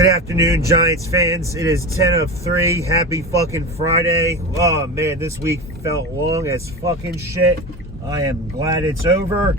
Good afternoon, Giants fans. It is 10:03. Happy fucking Friday. Oh man, this week felt long as fucking shit. I am glad it's over.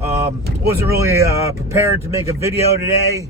Wasn't really prepared to make a video today,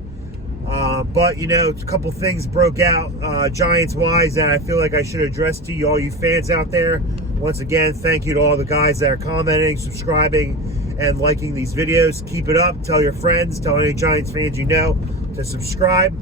but you know, a couple things broke out Giants-wise that I feel like I should address to you, all you fans out there. Once again, thank you to all the guys that are commenting, subscribing, and liking these videos. Keep it up. Tell your friends. Tell any Giants fans you know to subscribe.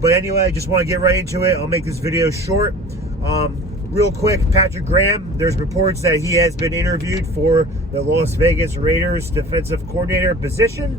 But anyway, I just want to get right into it. I'll make this video short. Real quick, Patrick Graham, there's reports that he has been interviewed for the Las Vegas Raiders defensive coordinator position.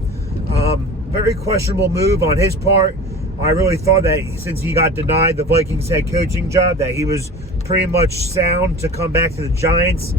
Very questionable move on his part. I really thought that since he got denied the Vikings head coaching job, that he was pretty much sound to come back to the Giants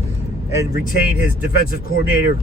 and retain his defensive coordinator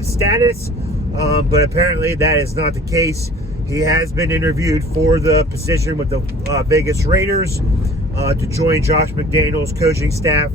status. But apparently that is not the case. He has been interviewed for the position with the Vegas Raiders to join Josh McDaniels' coaching staff.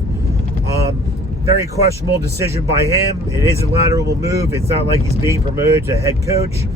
Very questionable decision by him. It is a lateral move. It's not like he's being promoted to head coach.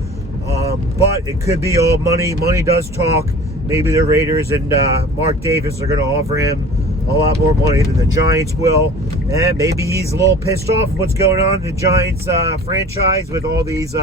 But it could be all money. Money does talk. Maybe the Raiders and Mark Davis are going to offer him a lot more money than the Giants will. And maybe he's a little pissed off what's going on in the Giants franchise with all these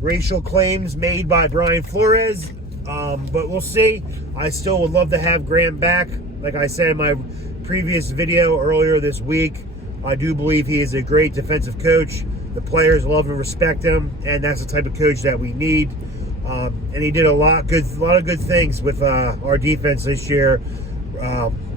racial claims made by Brian Flores. But we'll see. I still would love to have Graham back. Like I said in my previous video earlier this week, I do believe he is a great defensive coach. The players love and respect him, and that's the type of coach that we need. And he did a lot of good things with our defense this year,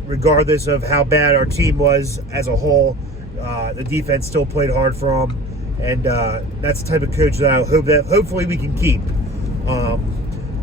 regardless of how bad our team was as a whole. The defense still played hard for him. And that's the type of coach that I hope that hopefully we can keep.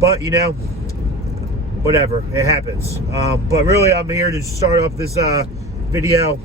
But, you know, whatever. It happens. But really, I'm here to start off this video.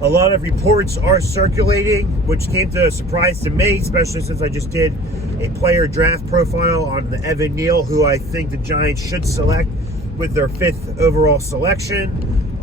A lot of reports are circulating, which came to a surprise to me, especially since I just did a player draft profile on Evan Neal, who I think the Giants should select with their 5th overall selection.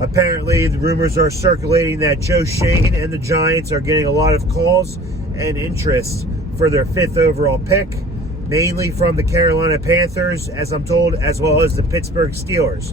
Apparently, the rumors are circulating that Joe Schoen and the Giants are getting a lot of calls and interest for their 5th overall pick, mainly from the Carolina Panthers, as I'm told, as well as the Pittsburgh Steelers.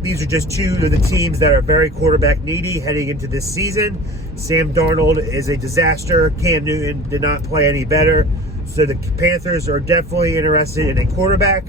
These are just two of the teams that are very quarterback needy heading into this season. Sam Darnold is a disaster. Cam Newton did not play any better. So the Panthers are definitely interested in a quarterback.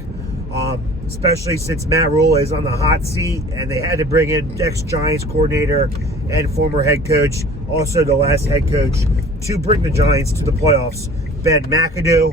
Especially since Matt Rule is on the hot seat, and they had to bring in ex-Giants coordinator and former head coach, also the last head coach, to bring the Giants to the playoffs, Ben McAdoo,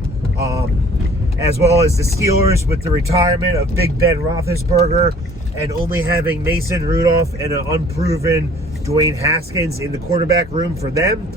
as well as the Steelers with the retirement of Big Ben Roethlisberger and only having Mason Rudolph and an unproven Dwayne Haskins in the quarterback room for them.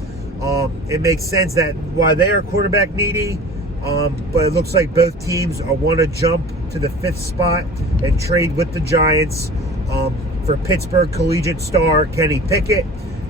It makes sense that while they are quarterback needy, but it looks like both teams want to jump to the 5th spot and trade with the Giants for Pittsburgh collegiate star Kenny Pickett.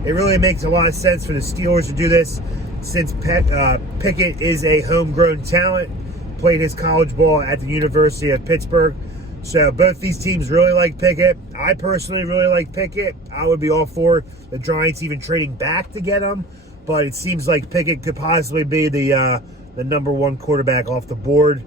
It really makes a lot of sense for the Steelers to do this since Pickett is a homegrown talent, played his college ball at the University of Pittsburgh. So both these teams really like Pickett. I personally really like Pickett. I would be all for the Giants even trading back to get him, but it seems like Pickett could possibly be the number 1 quarterback off the board.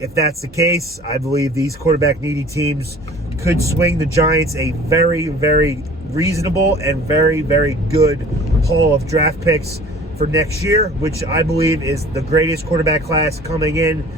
If that's the case, I believe these quarterback needy teams could swing the Giants a very, very reasonable and very, very good haul of draft picks for next year, which I believe is the greatest quarterback class coming in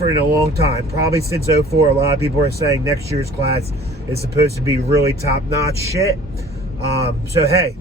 a long time. Probably since 2004, a lot of people are saying next year's class is supposed to be really top-notch shit. So, hey,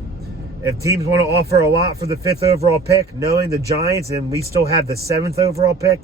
if teams want to offer a lot for the 5th overall pick, knowing the Giants and we still have the 7th overall pick,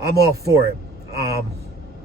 I'm all for it.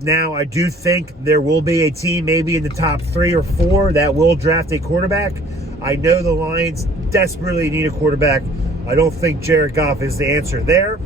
Now, I do think there will be a team maybe in the top 3 or 4 that will draft a quarterback. I know the Lions desperately need a quarterback. I don't think Jared Goff is the answer there.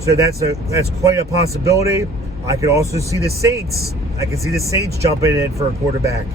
So that's quite a possibility. I could also see the Saints. I can see the Saints jumping in for a quarterback.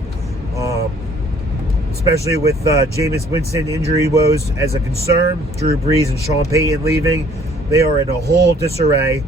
Especially with Jameis Winston injury woes as a concern, Drew Brees and Sean Payton leaving. They are in a whole disarray,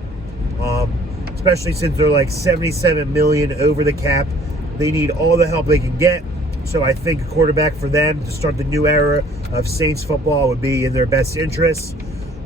especially since they're like $77 million over the cap. They need all the help they can get. So I think a quarterback for them to start the new era of Saints football would be in their best interest.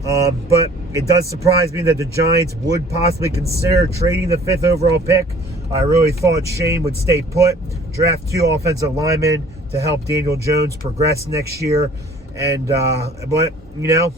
But it does surprise me that the Giants would possibly consider trading the 5th overall pick. I really thought Shane would stay put, draft 2 offensive linemen to help Daniel Jones progress next year. And but you know,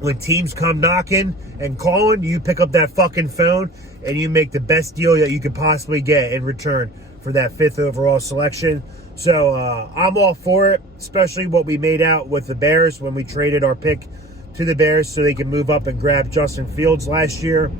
when teams come knocking and calling, you pick up that fucking phone and you make the best deal that you could possibly get in return for that 5th overall selection. So I'm all for it, especially what we made out with the Bears when we traded our pick to the Bears so they can move up and grab Justin Fields last year.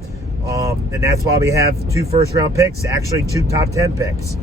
And that's why we have 2 first-round picks, actually 2 top 10 picks.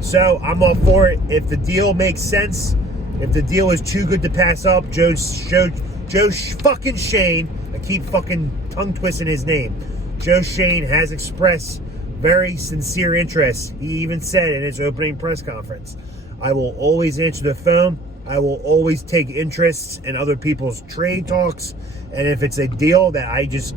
So I'm all for it. If the deal makes sense, if the deal is too good to pass up, Joe fucking Shane, I keep fucking tongue twisting his name. Joe Shane has expressed very sincere interest. He even said in his opening press conference, I will always answer the phone. I will always take interest in other people's trade talks. And if it's a deal that I just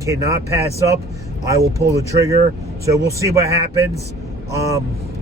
cannot pass up, I will pull the trigger. So we'll see what happens.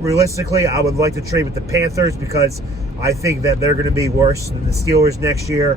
Realistically, I would like to trade with the Panthers because I think that they're going to be worse than the Steelers next year.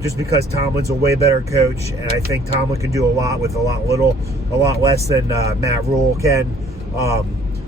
Just because Tomlin's a way better coach, and I think Tomlin can do a lot with a lot less than Matt Rule can.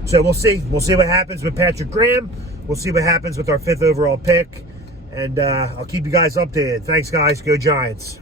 So we'll see. We'll see what happens with Patrick Graham. We'll see what happens with our 5th overall pick, and I'll keep you guys updated. Thanks, guys. Go Giants.